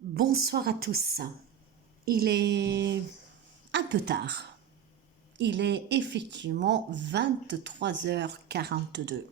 Bonsoir à tous. Il est un peu tard. Il est effectivement 23h42.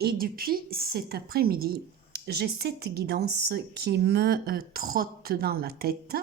Et depuis cet après-midi, j'ai cette guidance qui me trotte dans la tête.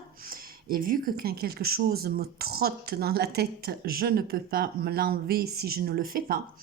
Et vu que quand quelque chose me trotte dans la tête, je ne peux pas me l'enlever si je ne le fais pas,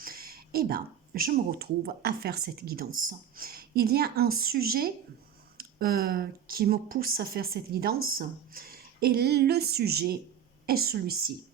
eh bien, je me retrouve à faire cette guidance. Il y a un sujet qui me pousse à faire cette guidance. Et le sujet est celui-ci.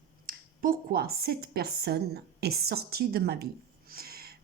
Pourquoi cette personne est sortie de ma vie?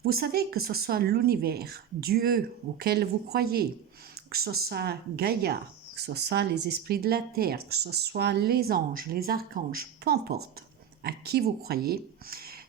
Vous savez, que ce soit l'univers, Dieu auquel vous croyez, que ce soit Gaïa, que ce soit les esprits de la terre, que ce soit les anges, les archanges, peu importe à qui vous croyez,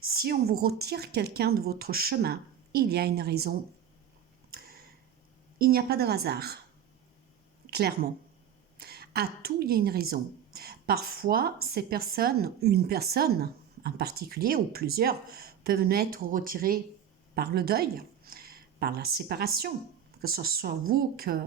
si on vous retire quelqu'un de votre chemin, il y a une raison. Il n'y a pas de hasard, clairement. À tout, il y a une raison. Parfois, ces personnes, une personne en particulier ou plusieurs, peuvent être retirées par le deuil, par la séparation. Que ce soit vous que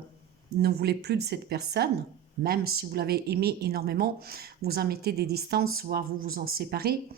ne voulez plus de cette personne, même si vous l'avez aimé énormément, vous en mettez des distances, voire vous vous en séparez,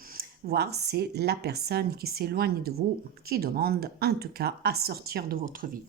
voire c'est la personne qui s'éloigne de vous, qui demande en tout cas à sortir de votre vie.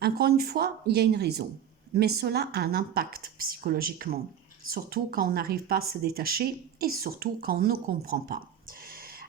Encore une fois, il y a une raison, mais cela a un impact psychologiquement, surtout quand on n'arrive pas à se détacher et surtout quand on ne comprend pas.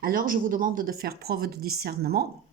Alors je vous demande de faire preuve de discernement.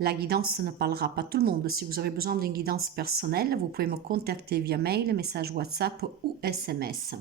La guidance ne parlera pas à tout le monde. Si vous avez besoin d'une guidance personnelle, vous pouvez me contacter via mail, message WhatsApp ou SMS.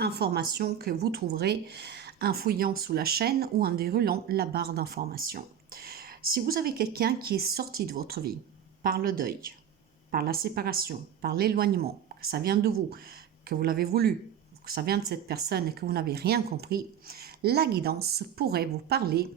Information que vous trouverez en fouillant sous la chaîne ou en déroulant la barre d'informations. Si vous avez quelqu'un qui est sorti de votre vie par le deuil, par la séparation, par l'éloignement, que ça vient de vous, que vous l'avez voulu, que ça vient de cette personne et que vous n'avez rien compris, la guidance pourrait vous parler,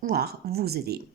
voire vous aider.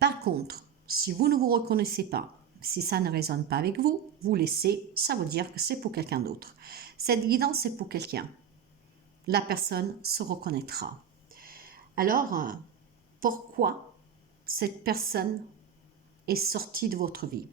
Par contre, si vous ne vous reconnaissez pas, si ça ne résonne pas avec vous, vous laissez, ça veut dire que c'est pour quelqu'un d'autre. Cette guidance est pour quelqu'un. La personne se reconnaîtra. Alors, pourquoi cette personne est sortie de votre vie?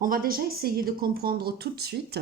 On va déjà essayer de comprendre tout de suite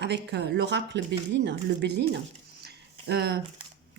avec l'oracle Béline, le Béline,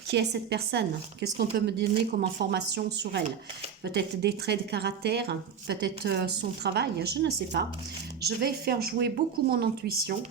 qui est cette personne? Qu'est-ce qu'on peut me donner comme information sur elle? Peut-être des traits de caractère, peut-être son travail, je ne sais pas. Je vais faire jouer beaucoup mon intuition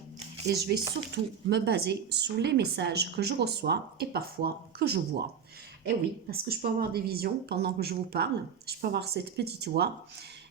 et je vais surtout me baser sur les messages que je reçois et parfois que je vois. Et oui, parce que je peux avoir des visions pendant que je vous parle, je peux avoir cette petite voix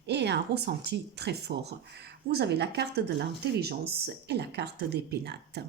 et un ressenti très fort. Vous avez la carte de l'intelligence et la carte des pénates.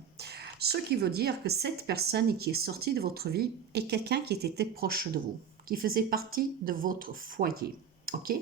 Ce qui veut dire que cette personne qui est sortie de votre vie est quelqu'un qui était proche de vous, qui faisait partie de votre foyer. Ok?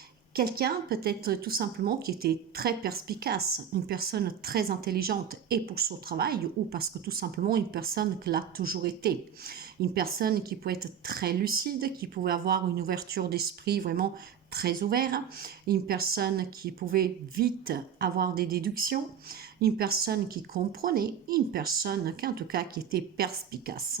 Quelqu'un peut-être tout simplement qui était très perspicace, une personne très intelligente et pour son travail ou parce que tout simplement une personne qui l'a toujours été. Une personne qui peut être très lucide, qui pouvait avoir une ouverture d'esprit vraiment très ouverte, une personne qui pouvait vite avoir des déductions, une personne qui comprenait, une personne qui en tout cas qui était perspicace.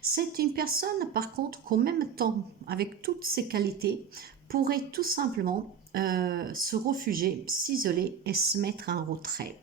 C'est une personne par contre qu'en même temps, avec toutes ses qualités, pourrait tout simplement se réfugier, s'isoler et se mettre en retrait.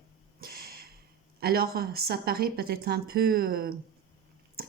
Alors, ça paraît peut-être un peu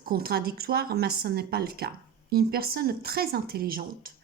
contradictoire, mais ce n'est pas le cas. Une personne très intelligente,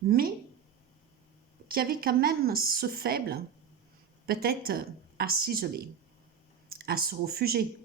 mais qui avait quand même ce faible, peut-être à s'isoler, à se réfugier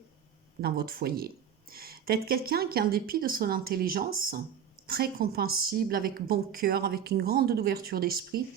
dans votre foyer. Peut-être quelqu'un qui, en dépit de son intelligence, très compréhensible, avec bon cœur, avec une grande ouverture d'esprit,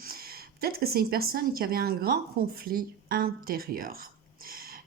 peut-être que c'est une personne qui avait un grand conflit intérieur.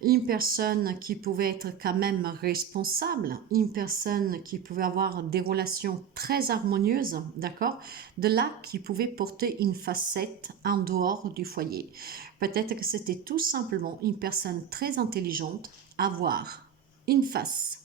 Une personne qui pouvait être quand même responsable, une personne qui pouvait avoir des relations très harmonieuses, d'accord? De là, qui pouvait porter une facette en dehors du foyer. Peut-être que c'était tout simplement une personne très intelligente, avoir une face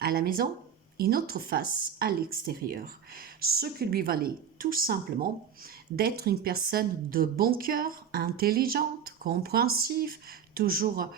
à la maison, une autre face à l'extérieur. Ce qui lui valait tout simplement d'être une personne de bon cœur, intelligente, compréhensive, toujours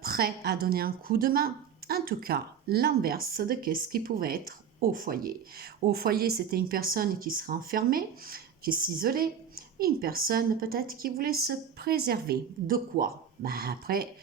prêt à donner un coup de main. En tout cas, l'inverse de ce qui pouvait être au foyer. Au foyer, c'était une personne qui serait enfermée, qui s'isolait, une personne peut-être qui voulait se préserver. De quoi? Après,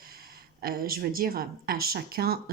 Je veux dire, à chacun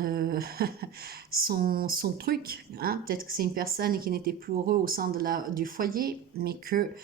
son truc. Hein. Peut-être que c'est une personne qui n'était plus heureux au sein du foyer, mais que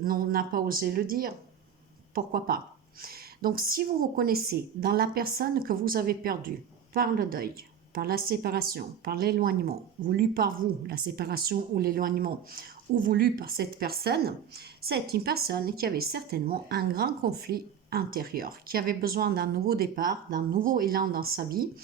on n'a pas osé le dire. Pourquoi pas? Donc, si vous reconnaissez dans la personne que vous avez perdue, par le deuil, par la séparation, par l'éloignement, voulu par vous, la séparation ou l'éloignement, ou voulu par cette personne, c'est une personne qui avait certainement un grand conflit intérieur, qui avait besoin d'un nouveau départ, d'un nouveau élan dans sa vie,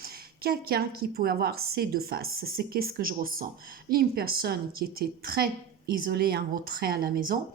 quelqu'un qui pouvait avoir ces deux faces. C'est qu'est-ce que je ressens? Une personne qui était très isolée, en retrait à la maison,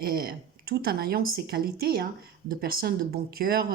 et tout en ayant ses qualités, hein, de personne de bon cœur,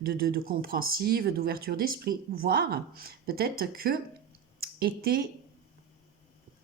de compréhensive, d'ouverture d'esprit, voire peut-être que était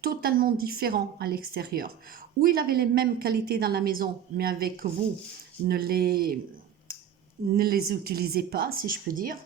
totalement différent à l'extérieur, où il avait les mêmes qualités dans la maison, mais avec vous, ne les utilisez pas, si je peux dire.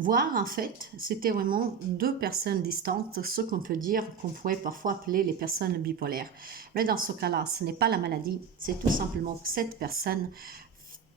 Voire, en fait, c'était vraiment deux personnes distantes, ce qu'on peut dire, qu'on pourrait parfois appeler les personnes bipolaires. Mais dans ce cas-là, ce n'est pas la maladie, c'est tout simplement que cette personne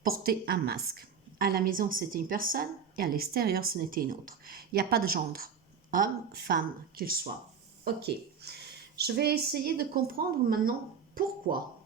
portait un masque. À la maison, c'était une personne, et à l'extérieur, ce n'était une autre. Il n'y a pas de gendre, homme, femme, qu'il soit. Ok, je vais essayer de comprendre maintenant pourquoi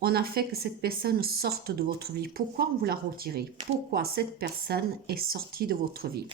on a fait que cette personne sorte de votre vie. Pourquoi on vous l'a retirée? Pourquoi cette personne est sortie de votre vie?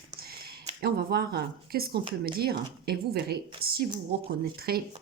Et on va voir qu'est-ce qu'on peut me dire et vous verrez si vous vous reconnaîtrez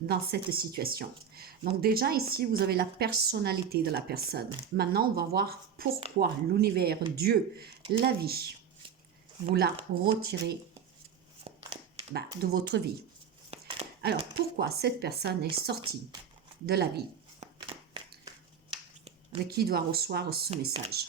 dans cette situation. Donc déjà ici, vous avez la personnalité de la personne. Maintenant, on va voir pourquoi l'univers, Dieu, la vie, vous l'a retiré de votre vie. Alors, pourquoi cette personne est sortie de la vie de qui doit recevoir ce message?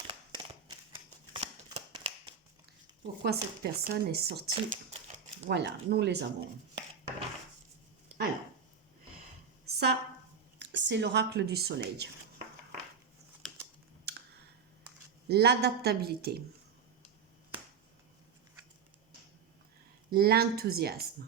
Pourquoi cette personne est sortie? Voilà, nous les avons. Alors, ça, c'est l'oracle du soleil. L'adaptabilité. L'enthousiasme.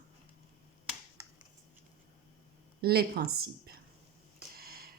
Les principes.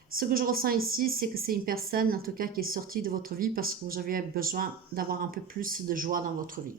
Ce que je ressens ici, c'est que c'est une personne, en tout cas, qui est sortie de votre vie parce que vous avez besoin d'avoir un peu plus de joie dans votre vie.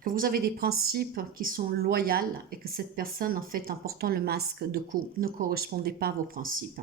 Que vous avez des principes qui sont loyaux et que cette personne, en fait, en portant le masque de coup, ne correspondait pas à vos principes.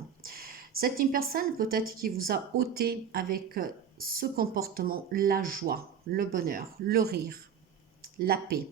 C'est une personne peut-être qui vous a ôté avec ce comportement la joie, le bonheur, le rire, la paix.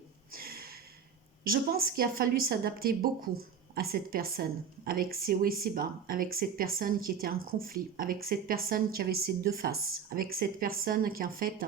Je pense qu'il a fallu s'adapter beaucoup à cette personne, avec ses hauts et ses bas, avec cette personne qui était en conflit, avec cette personne qui avait ses deux faces, avec cette personne qui en fait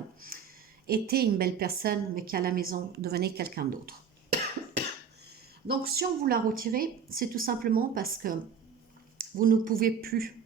était une belle personne, mais qui à la maison devenait quelqu'un d'autre. Donc si on vous l'a retiré, c'est tout simplement parce que vous ne pouvez plus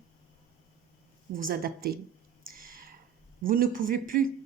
vous adapter. Vous ne pouvez plus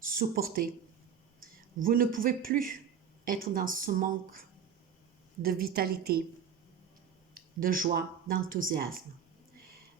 supporter. Vous ne pouvez plus être dans ce manque de vitalité, de joie, d'enthousiasme.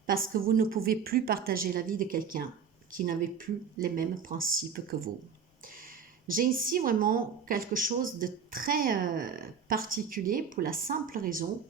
Parce que vous ne pouvez plus partager la vie de quelqu'un qui n'avait plus les mêmes principes que vous. J'ai ici vraiment quelque chose de très particulier pour la simple raison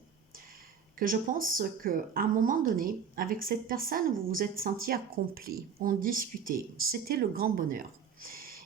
que je pense qu'à un moment donné, avec cette personne, vous vous êtes senti accompli, on discutait, c'était le grand bonheur.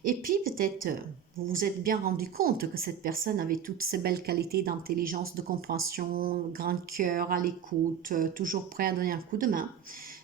Et puis peut-être vous vous êtes bien rendu compte que cette personne avait toutes ces belles qualités d'intelligence, de compréhension, grand cœur, à l'écoute, toujours prêt à donner un coup de main.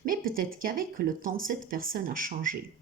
Mais peut-être qu'avec le temps, cette personne a changé.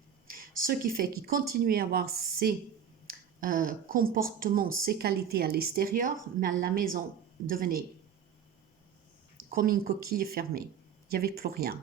Ce qui fait qu'il continuait à avoir ses comportements, ses qualités à l'extérieur, mais à la maison devenait comme une coquille fermée. Il n'y avait plus rien.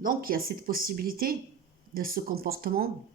Donc il y a cette possibilité de ce comportement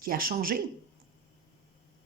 qui a changé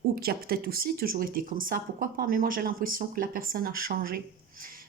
ou qui a peut-être aussi toujours été comme ça, pourquoi pas, mais moi j'ai l'impression que la personne a changé.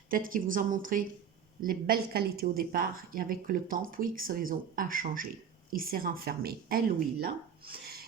Peut-être qu'il vous a montré les belles qualités au départ et avec le temps, pour X raison, a changé. Il s'est renfermé, elle ou il.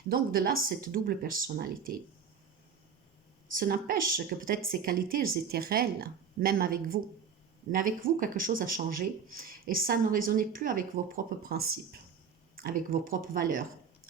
Donc de là, cette double personnalité. Ce n'empêche que peut-être ces qualités, elles étaient réelles, même avec vous. Mais avec vous, quelque chose a changé et ça ne résonnait plus avec vos propres principes, avec vos propres valeurs,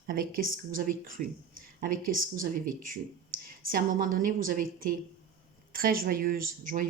avec qu'est-ce que vous avez cru, avec qu'est-ce que vous avez vécu. Si à un moment donné, vous avez été très joyeux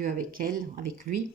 avec elle, avec lui,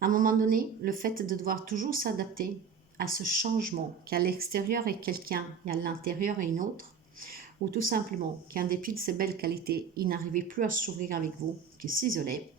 à un moment donné, le fait de devoir toujours s'adapter à ce changement, qu'à l'extérieur est quelqu'un et à l'intérieur est une autre, ou tout simplement qu'en dépit de ses belles qualités, il n'arrivait plus à s'ouvrir avec vous, qu'il s'isolait,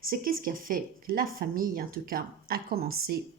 c'est qu'est-ce qui a fait que la famille, en tout cas, a commencé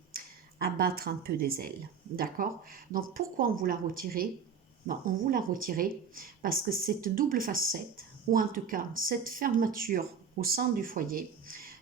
à battre un peu des ailes. D'accord? Donc pourquoi on vous l'a retiré? Ben, on vous l'a retiré parce que cette double facette, ou en tout cas cette fermeture au sein du foyer,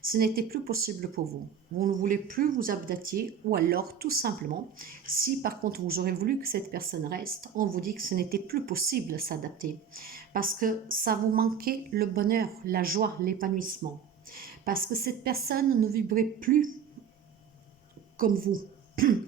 ce n'était plus possible pour vous. Vous ne voulez plus vous adapter, ou alors tout simplement, si par contre vous aurez voulu que cette personne reste, on vous dit que ce n'était plus possible de s'adapter. Parce que ça vous manquait le bonheur, la joie, l'épanouissement. Parce que cette personne ne vibrait plus comme vous,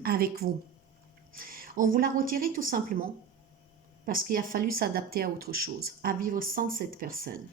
avec vous. On vous l'a retiré tout simplement parce qu'il a fallu s'adapter à autre chose, à vivre sans cette personne.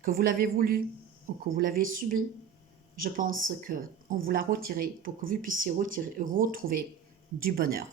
Que vous l'avez voulu ou que vous l'avez subi, je pense qu'on vous l'a retiré pour que vous puissiez retrouver du bonheur.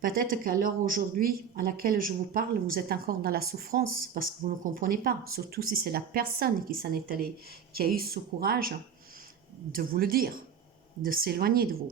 Peut-être qu'à l'heure aujourd'hui à laquelle je vous parle, vous êtes encore dans la souffrance parce que vous ne comprenez pas, surtout si c'est la personne qui s'en est allée, qui a eu ce courage de vous le dire, de s'éloigner de vous.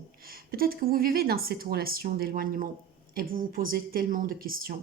Peut-être que vous vivez dans cette relation d'éloignement et vous vous posez tellement de questions.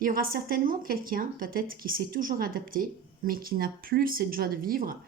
Il y aura certainement quelqu'un, peut-être, qui s'est toujours adapté, mais qui n'a plus cette joie de vivre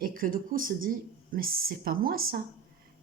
et que du coup se dit, mais c'est pas moi ça.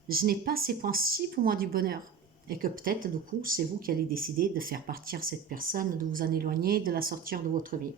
Je n'ai pas ces points-ci pour moi du bonheur. Et que peut-être, du coup, c'est vous qui allez décider de faire partir cette personne, de vous en éloigner, de la sortir de votre vie.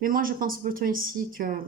Mais moi, je pense plutôt ici que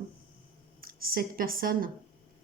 cette personne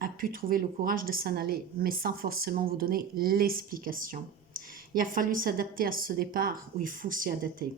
a pu trouver le courage de s'en aller, mais sans forcément vous donner l'explication. Il a fallu s'adapter à ce départ où il faut s'y adapter.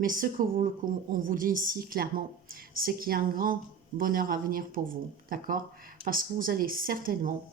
Mais ce qu'on vous dit ici clairement, c'est qu'il y a un grand bonheur à venir pour vous, d'accord? Parce que vous allez certainement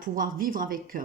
pouvoir vivre avec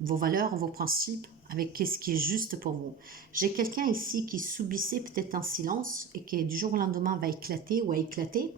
vos valeurs, vos principes, avec ce qui est juste pour vous. J'ai quelqu'un ici qui subissait peut-être un silence et qui du jour au lendemain va éclater ou a éclaté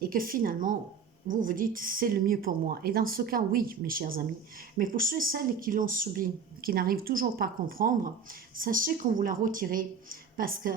et que finalement vous vous dites c'est le mieux pour moi. Et dans ce cas, oui, mes chers amis. Mais pour ceux et celles qui l'ont subi, qui n'arrivent toujours pas à comprendre, sachez qu'on vous l'a retiré parce que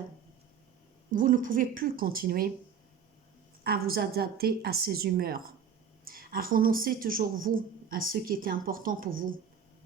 vous ne pouvez plus continuer à vous adapter à ces humeurs, à renoncer toujours vous à ce qui était important pour vous,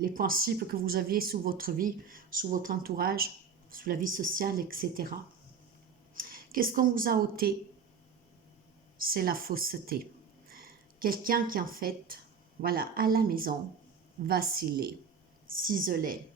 les principes que vous aviez sous votre vie, sous votre entourage, sous la vie sociale, etc. Qu'est-ce qu'on vous a ôté? C'est la fausseté. Quelqu'un qui en fait, voilà, à la maison, vacillait, s'isolait.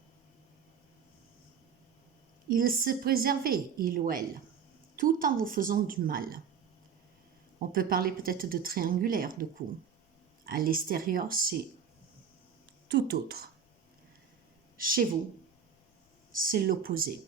Il se préservait, il ou elle, tout en vous faisant du mal. On peut parler peut-être de triangulaire de coup. À l'extérieur, c'est tout autre. Chez vous, c'est l'opposé.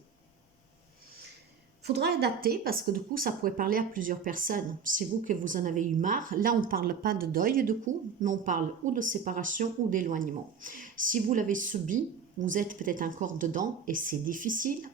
Faudra adapter parce que du coup, ça pourrait parler à plusieurs personnes. C'est vous que vous en avez eu marre. Là, on ne parle pas de deuil du coup, mais on parle ou de séparation ou d'éloignement. Si vous l'avez subi, vous êtes peut-être encore dedans et c'est difficile,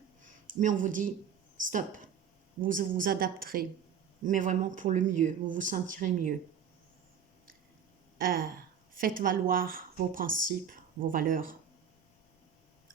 mais on vous dit stop, vous vous adapterez, mais vraiment pour le mieux, vous vous sentirez mieux. Faites valoir vos principes, vos valeurs,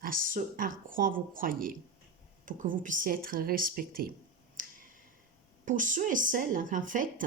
à ce à quoi vous croyez, pour que vous puissiez être respecté. Pour ceux et celles, en fait,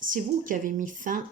c'est vous qui avez mis fin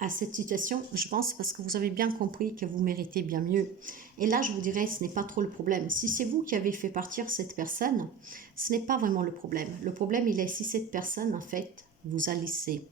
à cette situation, je pense, parce que vous avez bien compris que vous méritez bien mieux. Et là, je vous dirais, ce n'est pas trop le problème. Si c'est vous qui avez fait partir cette personne, ce n'est pas vraiment le problème. Le problème, il est si cette personne, en fait, vous a laissé,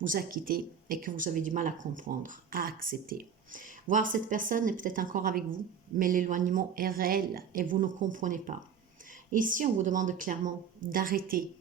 vous a quitté et que vous avez du mal à comprendre, à accepter. Voir cette personne est peut-être encore avec vous, mais l'éloignement est réel et vous ne comprenez pas. Ici, on vous demande clairement d'arrêter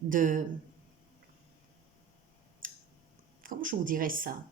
de... Comment je vous dirais ça?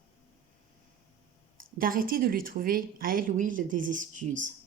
D'arrêter de lui trouver à elle ou il des excuses.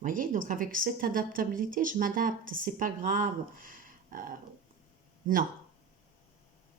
Vous voyez, donc avec cette adaptabilité, je m'adapte, c'est pas grave. Non,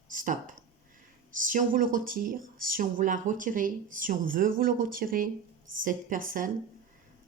stop. Si on vous le retire, si on vous l'a retiré, si on veut vous le retirer, cette personne,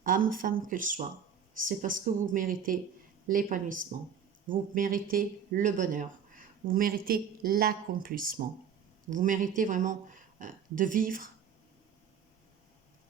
homme, femme qu'elle soit, c'est parce que vous méritez l'épanouissement, vous méritez le bonheur, vous méritez l'accomplissement, vous méritez vraiment de vivre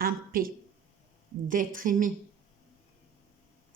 en paix, d'être aimé,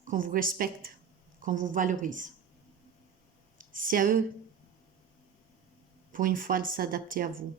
qu'on vous respecte, qu'on vous valorise. C'est à eux, pour une fois, de s'adapter à vous.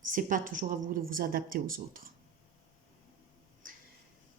C'est pas toujours à vous de vous adapter aux autres.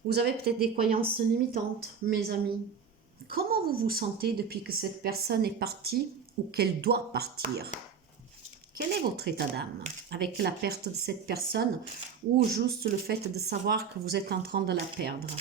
Vous avez peut-être des croyances limitantes, mes amis. Comment vous vous sentez depuis que cette personne est partie ou qu'elle doit partir? Quel est votre état d'âme avec la perte de cette personne ou juste le fait de savoir que vous êtes en train de la perdre?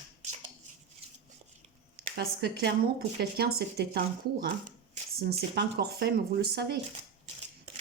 Parce que clairement, pour quelqu'un, c'est peut-être en cours. Hein. Ce ne s'est pas encore fait, mais vous le savez.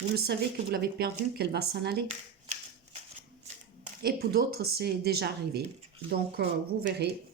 Vous le savez que vous l'avez perdue, qu'elle va s'en aller. Et pour d'autres, c'est déjà arrivé. Donc, vous verrez.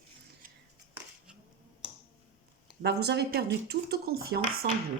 Bah, vous avez perdu toute confiance en vous.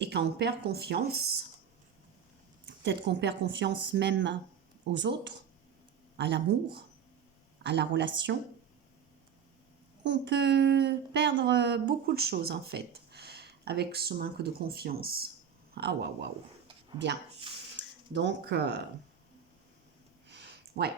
Et quand on perd confiance, peut-être qu'on perd confiance même aux autres, à l'amour, à la relation. On peut perdre beaucoup de choses en fait avec ce manque de confiance. Ah waouh, waouh. Bien. Donc, ouais.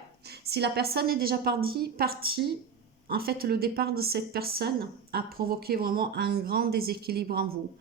Si la personne est déjà partie, en fait, le départ de cette personne a provoqué vraiment un grand déséquilibre en vous.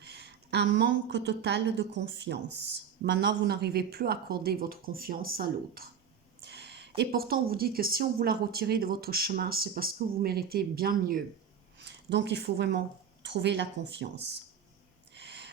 Un manque total de confiance. Maintenant, vous n'arrivez plus à accorder votre confiance à l'autre. Et pourtant, on vous dit que si on vous la retire de votre chemin, c'est parce que vous méritez bien mieux. Donc, il faut vraiment trouver la confiance.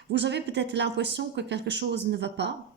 Vous avez peut-être l'impression que quelque chose ne va pas.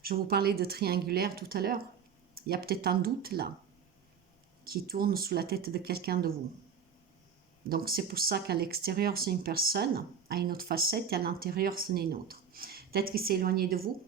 Je vous parlais de triangulaire tout à l'heure. Il y a peut-être un doute là qui tourne sous la tête de quelqu'un de vous. Donc, c'est pour ça qu'à l'extérieur, c'est une personne, à une autre facette, et à l'intérieur, ce n'est une autre. Peut-être qu'il s'est éloigné de vous,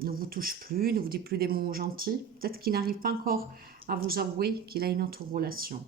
ne vous touche plus, ne vous dit plus des mots gentils. Peut-être qu'il n'arrive pas encore à vous avouer qu'il a une autre relation.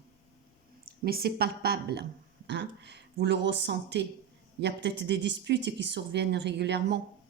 Mais c'est palpable, hein? Vous le ressentez. Il y a peut-être des disputes qui surviennent régulièrement.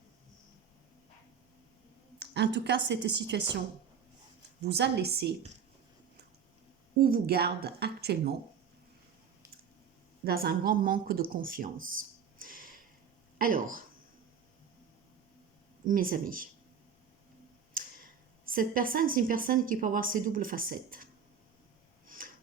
En tout cas, cette situation vous a laissé ou vous garde actuellement dans un grand manque de confiance. Alors, mes amis, cette personne, c'est une personne qui peut avoir ses doubles facettes.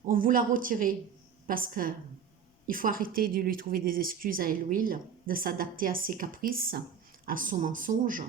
On vous l'a retirée parce que il faut arrêter de lui trouver des excuses à l'huile, de s'adapter à ses caprices, à son mensonge,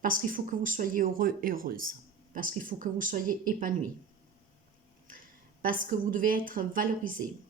parce qu'il faut que vous soyez heureux et heureuse, parce qu'il faut que vous soyez épanoui, parce que vous devez être valorisé,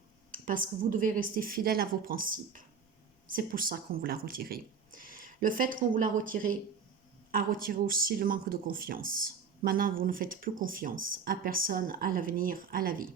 parce que vous devez rester fidèle à vos principes. C'est pour ça qu'on vous l'a retiré. Le fait qu'on vous l'a retiré a retiré aussi le manque de confiance. Maintenant, vous ne faites plus confiance à personne, à l'avenir, à la vie.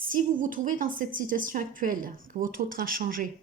Si vous vous trouvez dans cette situation actuelle, que votre autre a changé,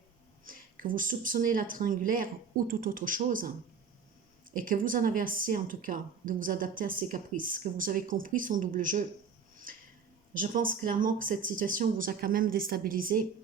que vous soupçonnez la triangulaire ou toute autre chose, et que vous en avez assez en tout cas de vous adapter à ses caprices, que vous avez compris son double jeu, je pense clairement que cette situation vous a quand même déstabilisé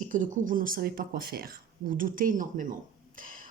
et que du coup vous ne savez pas quoi faire. Vous doutez énormément.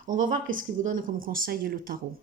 On va voir qu'est-ce qu'il vous donne comme conseil le tarot.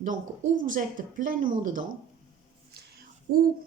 Donc, ou vous êtes pleinement dedans, ou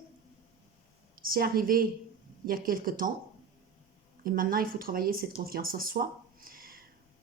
c'est arrivé il y a quelque temps, et maintenant il faut travailler cette confiance en soi,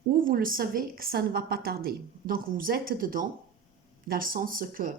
ou vous le savez que ça ne va pas tarder. Donc vous êtes dedans, dans le sens que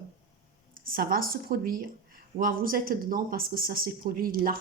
ça va se produire, ou vous êtes dedans parce que ça s'est produit là,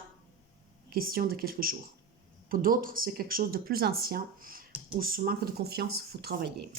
question de quelques jours. Pour d'autres, c'est quelque chose de plus ancien, où ce manque de confiance, il faut travailler.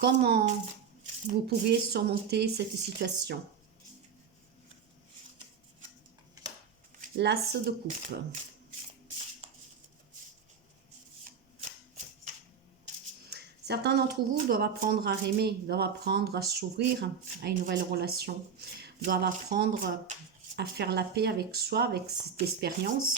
Comment vous pouvez surmonter cette situation? L'as de coupe. Certains d'entre vous doivent apprendre à aimer, doivent apprendre à s'ouvrir à une nouvelle relation, doivent apprendre à faire la paix avec soi, avec cette expérience.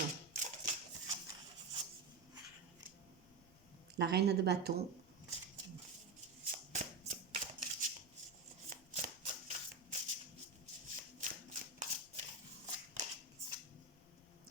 La reine de bâton.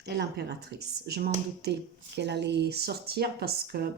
Et l'impératrice. Je m'en doutais qu'elle allait sortir parce que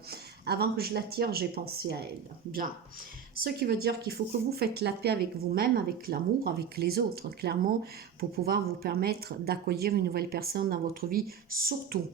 avant que je la tire, j'ai pensé à elle. Bien. Ce qui veut dire qu'il faut que vous faites la paix avec vous-même, avec l'amour, avec les autres, clairement, pour pouvoir vous permettre d'accueillir une nouvelle personne dans votre vie. Surtout,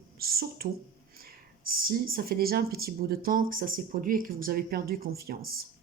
si ça fait déjà un petit bout de temps que ça s'est produit et que vous avez perdu confiance.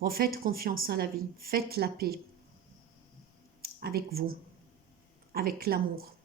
Refaites confiance à la vie. Faites la paix avec vous, avec l'amour.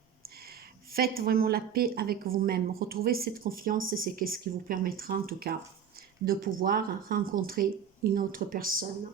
Faites vraiment la paix avec vous-même. Retrouvez cette confiance et c'est ce qui vous permettra en tout cas de pouvoir rencontrer une autre personne.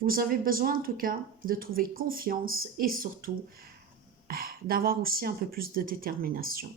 Vous avez besoin en tout cas de trouver confiance et surtout d'avoir aussi un peu plus de détermination.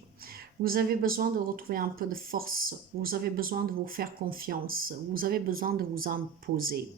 Vous avez besoin de retrouver un peu de force. Vous avez besoin de vous faire confiance. Vous avez besoin de vous imposer.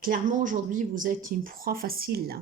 Clairement, aujourd'hui, vous êtes une proie facile.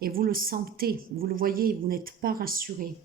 Et vous le sentez, vous le voyez, vous n'êtes pas rassuré.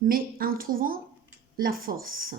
Mais en trouvant la force,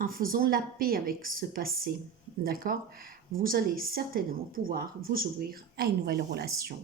en faisant la paix avec ce passé, d'accord, vous allez certainement pouvoir vous ouvrir à une nouvelle relation.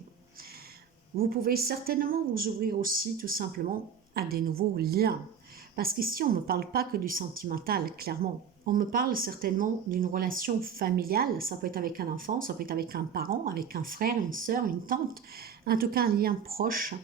Vous pouvez certainement vous ouvrir aussi tout simplement à des nouveaux liens. Parce qu'ici, on ne me parle pas que du sentimental, clairement. On me parle certainement d'une relation familiale. Ça peut être avec un enfant, ça peut être avec un parent, avec un frère, une sœur, une tante. En tout cas, un lien proche.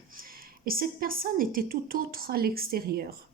Et cette personne était tout autre à l'extérieur.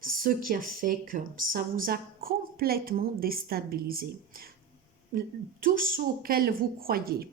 Ce qui a fait que ça vous a complètement déstabilisé. Tout ce auquel vous croyez,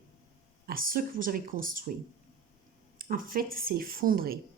à ce que vous avez construit, en fait, s'est effondré.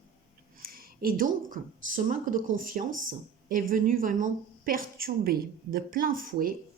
Et donc, ce manque de confiance est venu vraiment perturber de plein fouet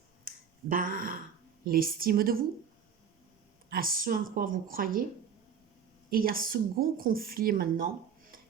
l'estime de vous, à ce en quoi vous croyez. Et il y a ce gros conflit maintenant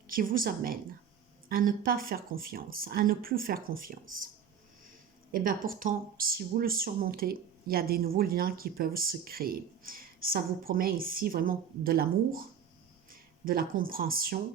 qui vous amène à ne pas faire confiance, à ne plus faire confiance. Et bien pourtant, si vous le surmontez, il y a des nouveaux liens qui peuvent se créer. Ça vous promet ici vraiment de l'amour, de la compréhension,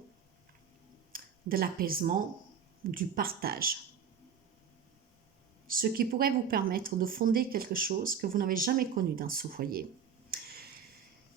de l'apaisement, du partage. Ce qui pourrait vous permettre de fonder quelque chose que vous n'avez jamais connu dans ce foyer.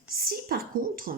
Si par contre,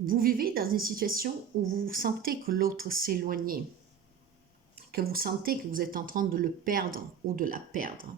vous vivez dans une situation où vous sentez que l'autre s'éloigne, que vous sentez que vous êtes en train de le perdre ou de la perdre,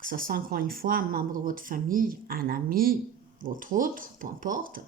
que ce soit encore une fois un membre de votre famille, un ami, votre autre, peu importe,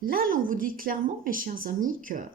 là l'on vous dit clairement, mes chers amis, que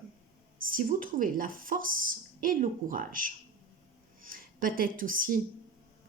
si vous trouvez la force et le courage, peut-être aussi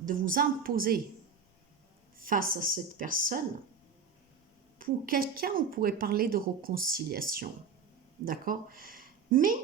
de vous imposer face à cette personne, pour quelqu'un, on pourrait parler de réconciliation, d'accord? Mais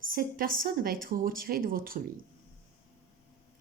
cette personne va être retirée de votre vie.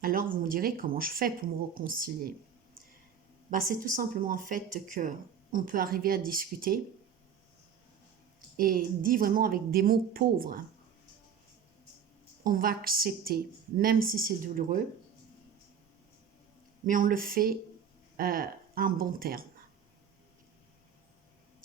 Alors vous me direz, comment je fais pour me réconcilier? C'est tout simplement en fait que on peut arriver à discuter et dit vraiment avec des mots pauvres. On va accepter, même si c'est douloureux, mais on le fait en bon terme.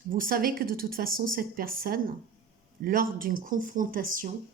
Vous savez que de toute façon, cette personne, lors d'une confrontation,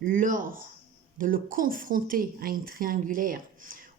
lors de le confronter à une triangulaire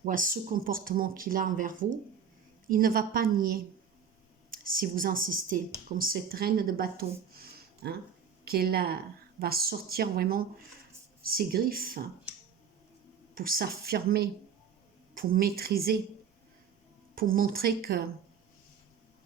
ou à ce comportement qu'il a envers vous, il ne va pas nier si vous insistez, comme cette reine de bâton, qu'elle va sortir vraiment ses griffes pour s'affirmer, pour maîtriser, pour montrer que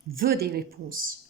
veut des réponses.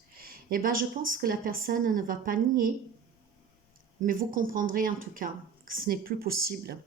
Je pense que la personne ne va pas nier, mais vous comprendrez en tout cas que ce n'est plus possible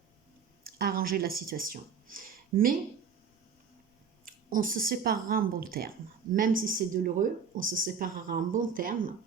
d'arranger la situation. Mais on se séparera en bon terme. Même si c'est douloureux, on se séparera en bon terme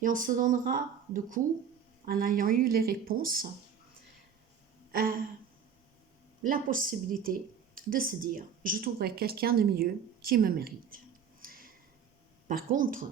et on se donnera, du coup, en ayant eu les réponses, la possibilité de se dire « je trouverai quelqu'un de mieux qui me mérite ». Par contre,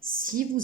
si vous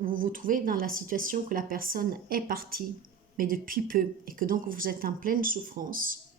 vous trouvez dans la situation que la personne est partie, mais depuis peu, et que donc vous êtes en pleine souffrance,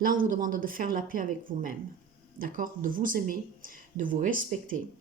là on vous demande de faire la paix avec vous-même, d'accord? De vous aimer, de vous respecter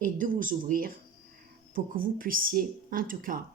et de vous ouvrir pour que vous puissiez, en tout cas,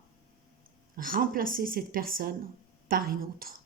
remplacer cette personne par une autre.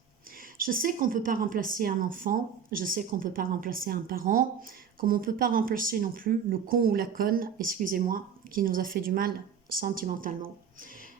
Je sais qu'on ne peut pas remplacer un enfant, je sais qu'on ne peut pas remplacer un parent, comme on ne peut pas remplacer non plus le con ou la conne, excusez-moi, qui nous a fait du mal sentimentalement.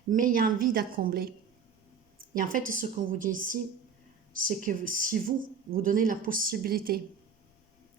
Mais il y a un vide à combler. Et en fait, ce qu'on vous dit ici, c'est que si vous donnez la possibilité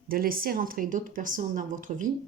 de laisser rentrer d'autres personnes dans votre vie,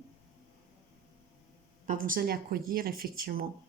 vous allez accueillir effectivement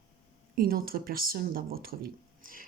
une autre personne dans votre vie.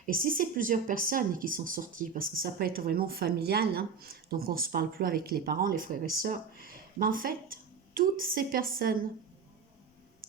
Et si c'est plusieurs personnes qui sont sorties, parce que ça peut être vraiment familial, donc on ne se parle plus avec les parents, les frères et sœurs, en fait, toutes ces personnes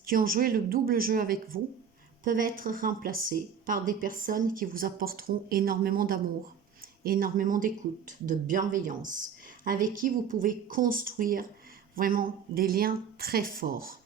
qui ont joué le double jeu avec vous peuvent être remplacées par des personnes qui vous apporteront énormément d'amour, énormément d'écoute, de bienveillance, avec qui vous pouvez construire vraiment des liens très forts.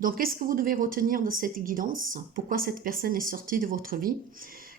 Donc, qu'est-ce que vous devez retenir de cette guidance? Pourquoi cette personne est sortie de votre vie?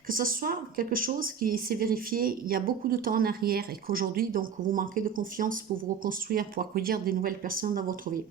Que ce soit quelque chose qui s'est vérifié il y a beaucoup de temps en arrière et qu'aujourd'hui, donc, vous manquez de confiance pour vous reconstruire, pour accueillir des nouvelles personnes dans votre vie.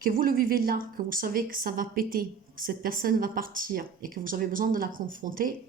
Que vous le vivez là, que vous savez que ça va péter, que cette personne va partir et que vous avez besoin de la confronter.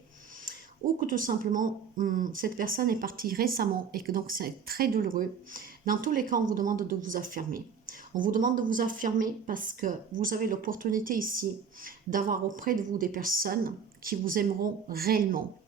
Ou que tout simplement, cette personne est partie récemment et que donc c'est très douloureux. Dans tous les cas, on vous demande de vous affirmer. On vous demande de vous affirmer parce que vous avez l'opportunité ici d'avoir auprès de vous des personnes qui vous aimeront réellement,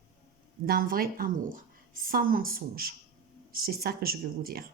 d'un vrai amour, sans mensonge. C'est ça que je veux vous dire.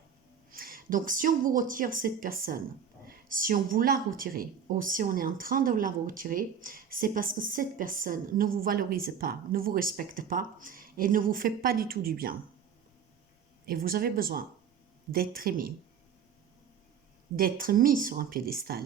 Donc, si on vous retire cette personne, si on vous l'a retirée, ou si on est en train de la retirer, c'est parce que cette personne ne vous valorise pas, ne vous respecte pas et ne vous fait pas du tout du bien. Et vous avez besoin d'être aimé, d'être mis sur un piédestal,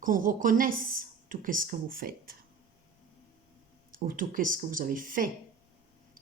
qu'on reconnaisse tout ce que vous faites, ou tout ce que vous avez fait.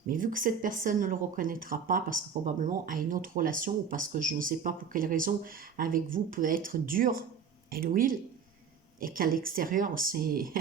Mais vu que cette personne ne le reconnaîtra pas, parce que probablement a une autre relation, ou parce que je ne sais pas pour quelle raison avec vous peut être dur, elle ou il, et qu'à l'extérieur c'est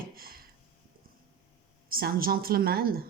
un gentleman,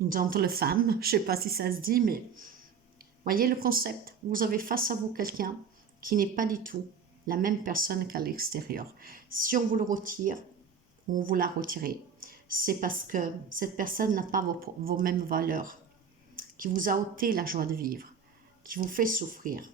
une gentle femme, je ne sais pas si ça se dit, mais voyez le concept. Vous avez face à vous quelqu'un qui n'est pas du tout la même personne qu'à l'extérieur. Si on vous le retire, ou on vous l'a retiré, c'est parce que cette personne n'a pas vos mêmes valeurs, qui vous a ôté la joie de vivre, qui vous fait souffrir.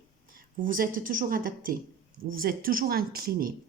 Vous vous êtes toujours adapté, vous vous êtes toujours incliné.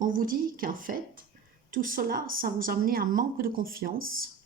On vous dit qu'en fait, tout cela, ça vous a amené un manque de confiance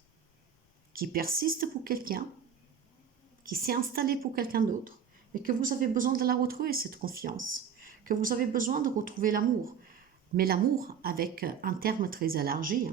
qui persiste pour quelqu'un, qui s'est installé pour quelqu'un d'autre, et que vous avez besoin de la retrouver, cette confiance, que vous avez besoin de retrouver l'amour. Mais l'amour avec un terme très élargi,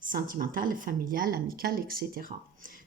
sentimental, familial, amical, etc.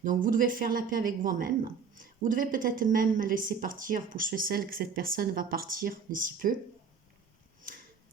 Donc vous devez faire la paix avec vous-même. Vous devez peut-être même laisser partir, pour celle que cette personne va partir d'ici peu,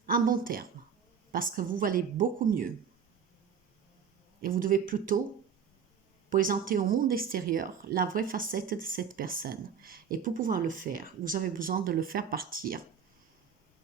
un bon terme, parce que vous valez beaucoup mieux. Et vous devez plutôt présenter au monde extérieur la vraie facette de cette personne. Et pour pouvoir le faire, vous avez besoin de le faire partir.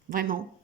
Vraiment,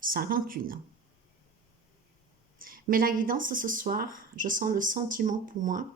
sans rancune. Mais la guidance ce soir, je sens le sentiment pour moi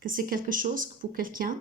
que c'est quelque chose pour quelqu'un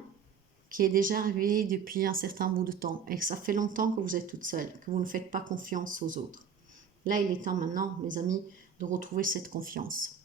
qui est déjà arrivé depuis un certain bout de temps et que ça fait longtemps que vous êtes toute seule, que vous ne faites pas confiance aux autres. Là, il est temps maintenant, mes amis, de retrouver cette confiance.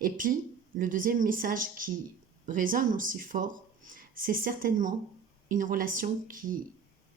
Et puis, le deuxième message qui résonne aussi fort, c'est certainement une relation qui,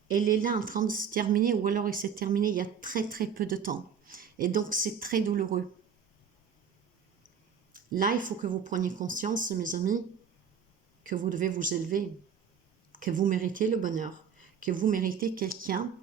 elle est là en train de se terminer, ou alors elle s'est terminée il y a très très peu de temps. Et donc, c'est très douloureux. Là, il faut que vous preniez conscience, mes amis, que vous devez vous élever, que vous méritez le bonheur, que vous méritez quelqu'un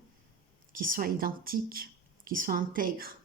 qui soit identique, qui soit intègre,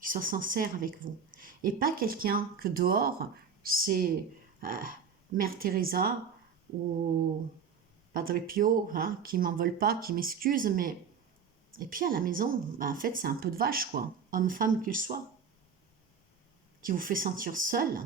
qui soit sincère avec vous. Et pas quelqu'un que dehors, c'est Mère Teresa ou Padre Pio, qui m'en veulent pas, qui m'excusent, mais... Et puis à la maison, en fait, c'est un peu de vache, quoi, homme-femme qu'il soit, qui vous fait sentir seul,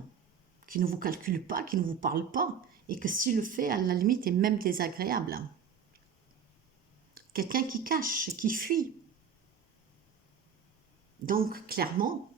qui ne vous calcule pas, qui ne vous parle pas, et que s'il le fait, à la limite, est même désagréable. Quelqu'un qui cache, qui fuit. Donc, clairement,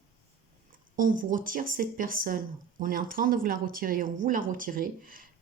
on vous retire cette personne. On est en train de vous la retirer, on vous la retire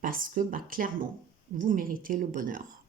parce que, clairement, vous méritez le bonheur.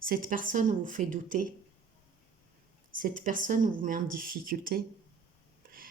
Cette personne vous fait douter. Cette personne vous met en difficulté.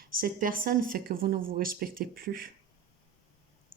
Cette personne fait que vous ne vous respectez plus.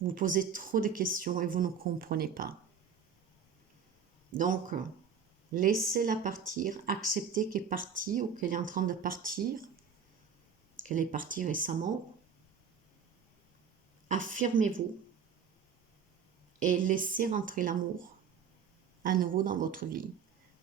Vous posez trop de questions et vous ne comprenez pas. Donc, laissez-la partir, acceptez qu'elle est partie ou qu'elle est en train de partir, qu'elle est partie récemment. Affirmez-vous et laissez rentrer l'amour à nouveau dans votre vie.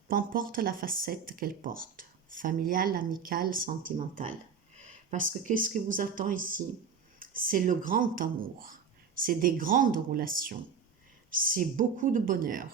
Peu importe la facette qu'elle porte, familiale, amicale, sentimentale. Parce que qu'est-ce qui vous attend ici? C'est le grand amour, c'est des grandes relations, c'est beaucoup de bonheur,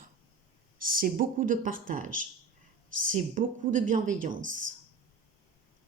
c'est beaucoup de partage, c'est beaucoup de bienveillance.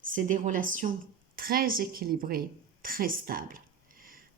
C'est des relations très équilibrées, très stables.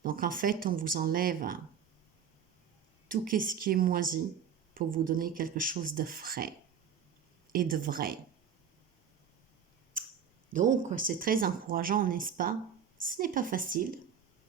Donc en fait, on vous enlève tout ce qui est moisi pour vous donner quelque chose de frais et de vrai. Donc c'est très encourageant, n'est-ce pas? Ce n'est pas facile,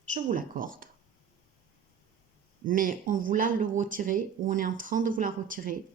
je vous l'accorde. Mais on vous l'a le retirer, ou on est en train de vous la retirer,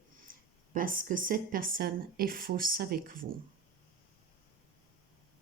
parce que cette personne est fausse avec vous.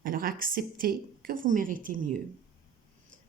Alors acceptez que vous méritez mieux.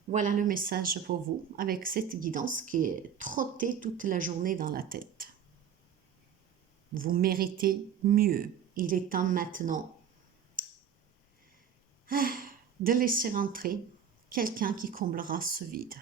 Voilà le message pour vous, avec cette guidance qui est trottée toute la journée dans la tête. Vous méritez mieux. Il est temps maintenant de laisser entrer quelqu'un qui comblera ce vide.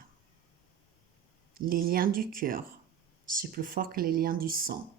Les liens du cœur, c'est plus fort que les liens du sang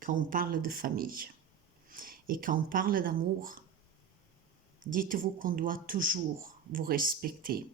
quand on parle de famille. Et quand on parle d'amour, dites-vous qu'on doit toujours vous respecter.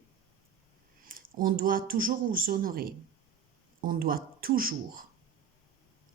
On doit toujours vous honorer. On doit toujours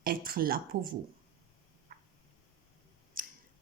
être là pour vous.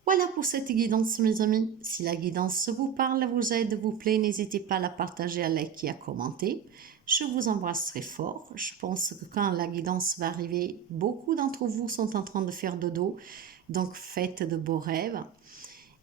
Voilà pour cette guidance, mes amis. Si la guidance vous parle, vous aide, vous plaît, n'hésitez pas à la partager, à liker, à commenter. Je vous embrasse très fort. Je pense que quand la guidance va arriver, beaucoup d'entre vous sont en train de faire dodo. Donc faites de beaux rêves.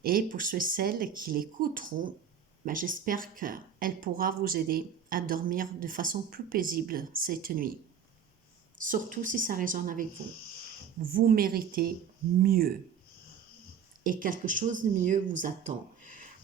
Et pour ceux et celles qui l'écouteront, j'espère qu'elle pourra vous aider à dormir de façon plus paisible cette nuit. Surtout si ça résonne avec vous. Vous méritez mieux. Et quelque chose de mieux vous attend.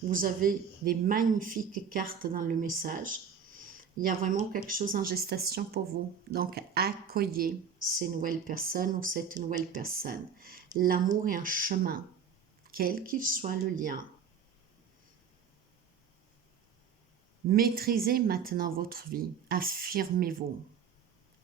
Vous avez des magnifiques cartes dans le message. Il y a vraiment quelque chose en gestation pour vous. Donc, accueillez ces nouvelles personnes ou cette nouvelle personne. L'amour est un chemin, quel qu'il soit le lien. Maîtrisez maintenant votre vie. Affirmez-vous.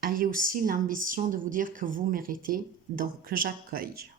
Ayez aussi l'ambition de vous dire que vous méritez, donc que j'accueille.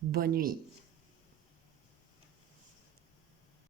Bonne nuit.